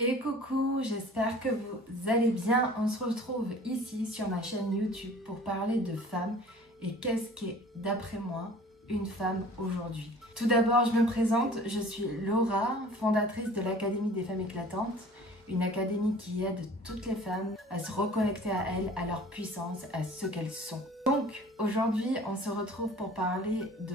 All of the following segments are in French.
Et coucou, j'espère que vous allez bien. On se retrouve ici sur ma chaîne YouTube pour parler de femmes et qu'est-ce qu'est, d'après moi, une femme aujourd'hui. Tout d'abord, je me présente, je suis Laura, fondatrice de l'Académie des femmes éclatantes, une académie qui aide toutes les femmes à se reconnecter à elles, à leur puissance, à ce qu'elles sont. Donc, aujourd'hui, on se retrouve pour parler de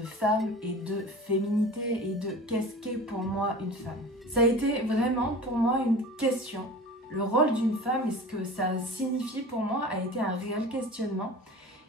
femmes et de féminité et de qu'est-ce qu'est pour moi une femme. Ça a été vraiment pour moi une question. Le rôle d'une femme et ce que ça signifie pour moi a été un réel questionnement.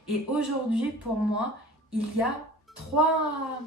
Et aujourd'hui, pour moi, il y a trois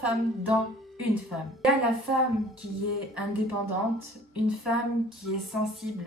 femmes dans une femme. Il y a la femme qui est indépendante, une femme qui est sensible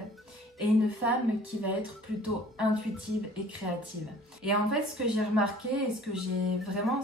et une femme qui va être plutôt intuitive et créative. Et en fait, ce que j'ai remarqué et ce que j'ai vraiment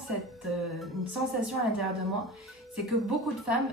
une sensation à l'intérieur de moi, c'est que beaucoup de femmes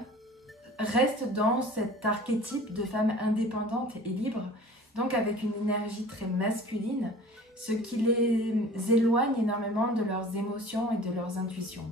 restent dans cet archétype de femme indépendante et libre, donc avec une énergie très masculine, ce qui les éloigne énormément de leurs émotions et de leurs intuitions.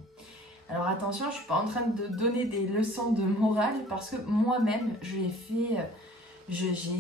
Alors attention, je ne suis pas en train de donner des leçons de morale parce que moi-même, j'ai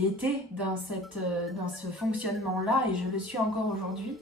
été dans ce fonctionnement-là et je le suis encore aujourd'hui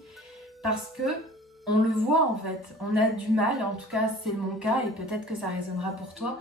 parce que on le voit en fait, on a du mal, en tout cas c'est mon cas et peut-être que ça résonnera pour toi,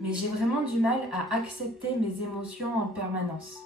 mais j'ai vraiment du mal à accepter mes émotions en permanence.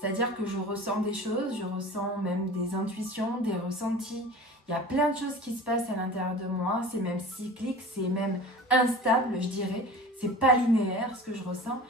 C'est-à-dire que je ressens des choses, je ressens même des intuitions, des ressentis. Il y a plein de choses qui se passent à l'intérieur de moi, c'est même cyclique, c'est même instable, je dirais. C'est pas linéaire ce que je ressens.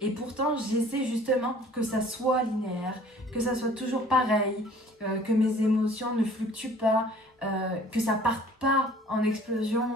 Et pourtant, j'essaie justement que ça soit linéaire, que ça soit toujours pareil, que mes émotions ne fluctuent pas, que ça parte pas en explosion.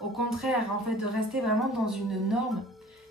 Au contraire, en fait, de rester vraiment dans une norme.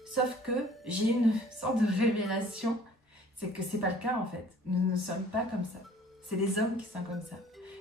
Sauf que j'ai une sorte de révélation, c'est que c'est pas le cas en fait. Nous ne sommes pas comme ça. C'est les hommes qui sont comme ça.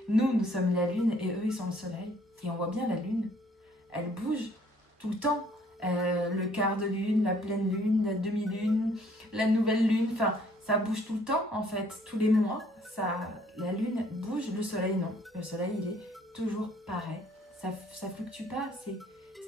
Nous sommes la lune et eux, ils sont le soleil. Et on voit bien la lune. Elle bouge tout le temps. Le quart de lune, la pleine lune, la demi-lune, la nouvelle lune. Enfin, ça bouge tout le temps en fait. Tous les mois, la lune bouge. Le soleil, non. Le soleil, il est toujours pareil. Ça fluctue pas. C'est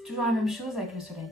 toujours la même chose avec le soleil.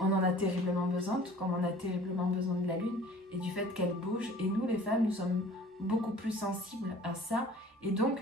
On en a terriblement besoin, tout comme on a terriblement besoin de la lune et du fait qu'elle bouge. Et nous, les femmes, nous sommes beaucoup plus sensibles à ça. Et donc,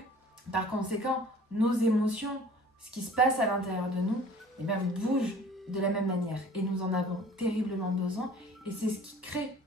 par conséquent, nos émotions, ce qui se passe à l'intérieur de nous, eh bien, bougent de la même manière. Et nous en avons terriblement besoin. Et c'est ce qui crée,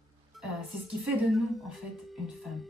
c'est ce qui fait de nous, en fait, une femme.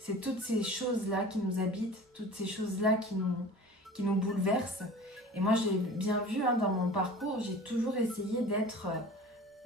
C'est toutes ces choses-là qui nous habitent, toutes ces choses-là qui nous bouleversent. Et moi, j'ai bien vu dans mon parcours, j'ai toujours essayé d'être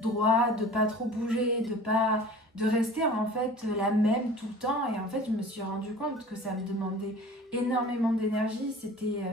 droit, de pas trop bouger, de rester en fait la même tout le temps. Et en fait, je me suis rendu compte que ça me demandait énormément d'énergie. C'était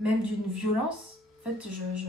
même d'une violence. En fait, je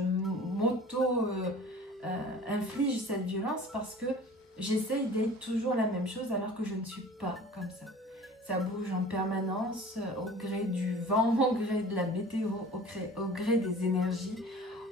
m'auto-inflige cette violence parce que j'essaye d'être toujours la même chose alors que je ne suis pas comme ça. Ça bouge en permanence, au gré du vent, au gré de la météo, au gré des énergies,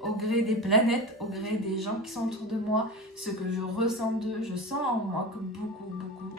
au gré des planètes, au gré des gens qui sont autour de moi, ce que je ressens d'eux. Je sens en moi que beaucoup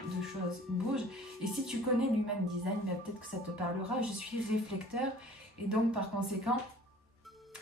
de choses bougent. Et si tu connais l'human design, peut-être que ça te parlera. Je suis réflecteur et donc par conséquent,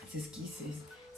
ça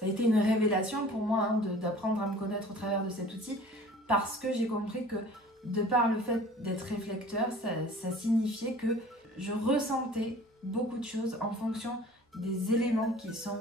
a été une révélation pour moi d'apprendre à me connaître au travers de cet outil parce que j'ai compris que de par le fait d'être réflecteur, ça signifiait que je ressentais beaucoup de choses en fonction des éléments qui sont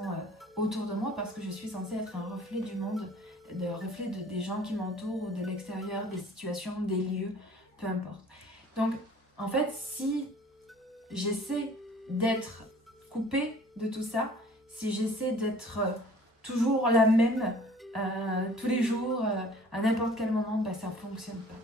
autour de moi parce que je suis censée être un reflet du monde, reflet des gens qui m'entourent ou de l'extérieur, des situations, des lieux, peu importe. Donc, en fait, si j'essaie d'être coupée de tout ça, si j'essaie d'être toujours la même tous les jours, à n'importe quel moment, ça ne fonctionne pas.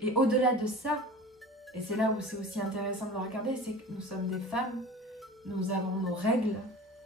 Et au-delà de ça, et c'est là où c'est aussi intéressant de le regarder, c'est que nous sommes des femmes, nous avons nos règles,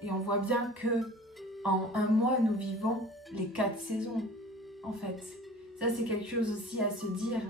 et on voit bien que en un mois, nous vivons les 4 saisons, en fait. Ça, c'est quelque chose aussi à se dire.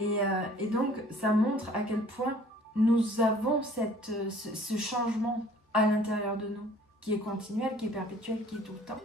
Et donc, ça montre à quel point nous avons ce changement à l'intérieur de nous, qui est continuel, qui est perpétuel, qui est tout le temps.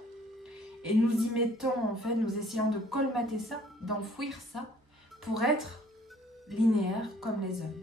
Et nous y mettons, en fait, nous essayons de colmater ça, d'enfouir ça, pour être linéaire comme les hommes.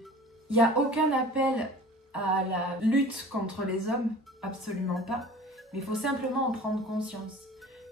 Il n'y a aucun appel à la lutte contre les hommes, absolument pas, mais il faut simplement en prendre conscience,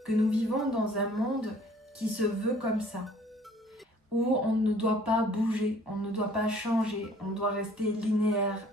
que nous vivons dans un monde qui se veut comme ça. où on ne doit pas bouger, on ne doit pas changer, on doit rester linéaire.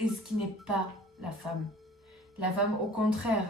Et ce qui n'est pas la femme. La femme, au contraire,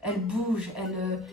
elle bouge,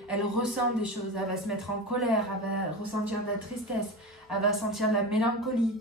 elle ressent des choses, elle va se mettre en colère, elle va ressentir de la tristesse, elle va sentir de la mélancolie,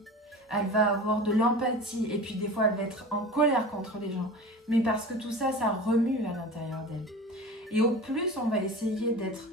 elle va avoir de l'empathie, et puis des fois elle va être en colère contre les gens. Mais parce que tout ça, ça remue à l'intérieur d'elle. Et au plus on va essayer d'être,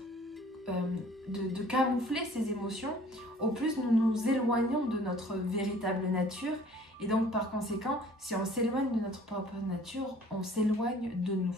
de camoufler ces émotions, au plus nous nous éloignons de notre véritable nature. Et donc par conséquent, si on s'éloigne de notre propre nature, on s'éloigne de nous.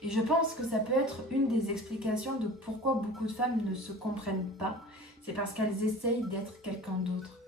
Et je pense que ça peut être une des explications de pourquoi beaucoup de femmes ne se comprennent pas. C'est parce qu'elles essayent d'être quelqu'un d'autre.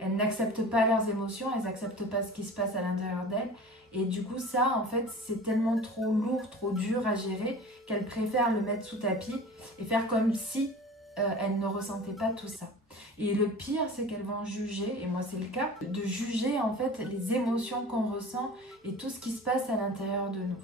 Elles n'acceptent pas leurs émotions, elles n'acceptent pas ce qui se passe à l'intérieur d'elles. Et du coup, ça, en fait, c'est tellement trop lourd, trop dur à gérer qu'elles préfèrent le mettre sous tapis et faire comme si elles ne ressentaient pas tout ça. Et le pire, c'est qu'elles vont juger, et moi c'est le cas, de juger en fait les émotions qu'on ressent et tout ce qui se passe à l'intérieur de nous.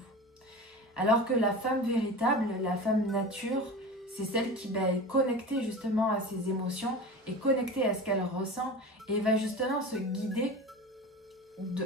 Alors que la femme véritable, la femme nature, c'est celle qui est connectée justement à ses émotions et connectée à ce qu'elle ressent et va justement se guider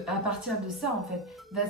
à partir de ça en fait, va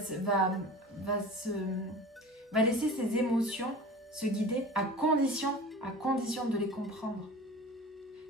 laisser ses émotions se guider à condition de les comprendre.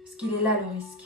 Parce qu'il est là le risque.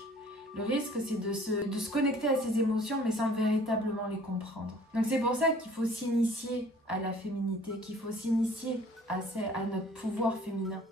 Le risque, c'est de se connecter à ses émotions, mais sans véritablement les comprendre. Donc c'est pour ça qu'il faut s'initier à la féminité, qu'il faut s'initier à notre pouvoir féminin.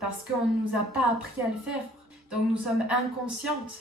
Parce qu'on ne nous a pas appris à le faire. Donc nous sommes inconscientes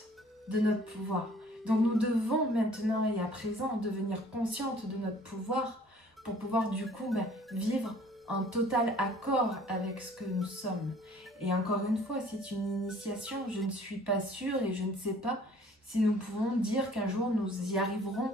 de notre pouvoir. Donc nous devons maintenant et à présent devenir conscientes de notre pouvoir pour pouvoir du coup vivre en total accord avec ce que nous sommes. Et encore une fois, c'est une initiation, je ne suis pas sûre et je ne sais pas si nous pouvons dire qu'un jour nous y arriverons.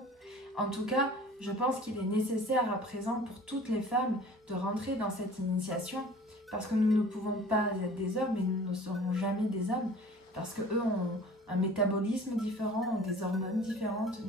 En tout cas, je pense qu'il est nécessaire à présent pour toutes les femmes de rentrer dans cette initiation parce que nous ne pouvons pas être des hommes et nous ne serons jamais des hommes parce qu'eux ont un métabolisme différent, ont des hormones différentes,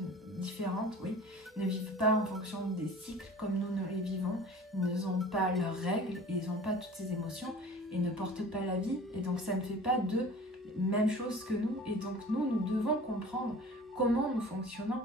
oui, ne vivent pas en fonction des cycles comme nous ne les vivons, ils n'ont pas leurs règles et ils n'ont pas toutes ces émotions et ne portent pas la vie et donc ça ne fait pas d'eux même chose que nous et donc nous devons comprendre comment nous fonctionnons.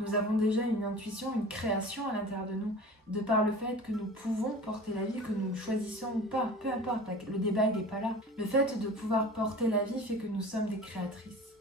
Nous avons déjà une intuition, une création à l'intérieur de nous, de par le fait que nous pouvons porter la vie, que nous le choisissons ou pas, peu importe, le débat il n'est pas là. Le fait de pouvoir porter la vie fait que nous sommes des créatrices.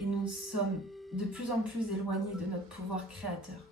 Et nous sommes de plus en plus éloignés de notre pouvoir créateur.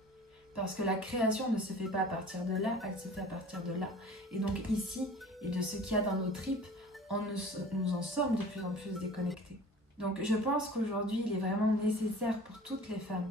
Parce que la création ne se fait pas à partir de là, elle se fait à partir de là. Et donc ici, et de ce qu'il y a dans nos tripes, nous en sommes de plus en plus déconnectés. Donc je pense qu'aujourd'hui, il est vraiment nécessaire pour toutes les femmes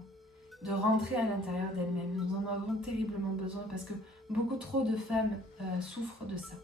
de rentrer à l'intérieur d'elles-mêmes. Nous en avons terriblement besoin parce que beaucoup trop de femmes souffrent de ça.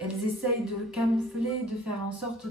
Elles essayent de camoufler, de faire en sorte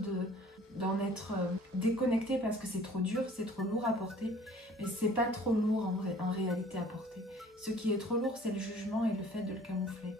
d'en être déconnectées parce que c'est trop dur, c'est trop lourd à porter. Mais c'est pas trop lourd en réalité à porter. Ce qui est trop lourd, c'est le jugement et le fait de le camoufler.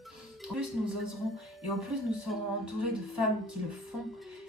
Au plus nous oserons et au plus nous serons entourés de femmes qui le font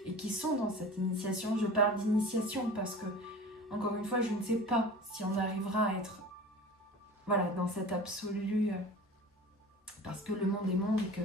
et qui sont dans cette initiation. Je parle d'initiation parce que encore une fois, je ne sais pas si on arrivera à être dans cet absolu, parce que le monde est monde et que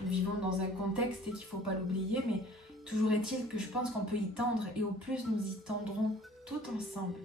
nous vivons dans un contexte et qu'il ne faut pas l'oublier, mais toujours est-il que je pense qu'on peut y tendre et au plus nous y tendrons tout ensemble,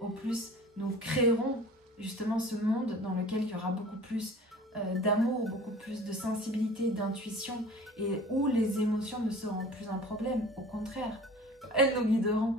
au plus nous créerons justement ce monde dans lequel il y aura beaucoup plus d'amour, beaucoup plus de sensibilité, d'intuition et où les émotions ne seront plus un problème, au contraire, elles nous guideront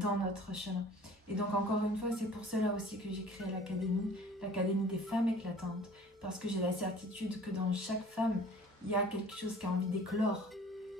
dans notre chemin. Et donc encore une fois, c'est pour cela aussi que j'ai créé l'Académie des femmes éclatantes, parce que j'ai la certitude que dans chaque femme, il y a quelque chose qui a envie d'éclore.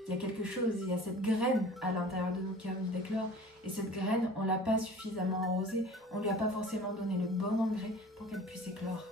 Il y a quelque chose, il y a cette graine à l'intérieur de nous qui a envie d'éclore, et cette graine, on ne l'a pas suffisamment arrosée, on ne lui a pas forcément donné le bon engrais pour qu'elle puisse éclore.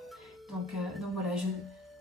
Donc voilà,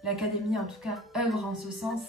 l'Académie en tout cas œuvre en ce sens,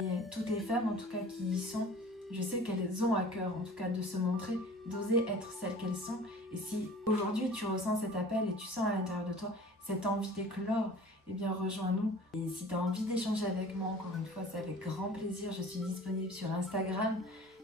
et toutes les femmes en tout cas qui y sont, je sais qu'elles ont à cœur en tout cas de se montrer, d'oser être celles qu'elles sont. Et si aujourd'hui tu ressens cet appel et tu sens à l'intérieur de toi cette envie d'éclore, eh bien rejoins-nous. Et si tu as envie d'échanger avec moi, encore une fois, c'est avec grand plaisir. Je suis disponible sur Instagram,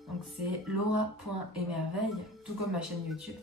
donc c'est laura.emerveille, tout comme ma chaîne YouTube.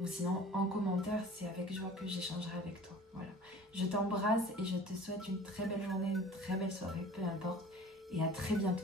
Ou sinon en commentaire, c'est avec joie que j'échangerai avec toi. Voilà. Je t'embrasse et je te souhaite une très belle journée, une très belle soirée, peu importe. Et à très bientôt.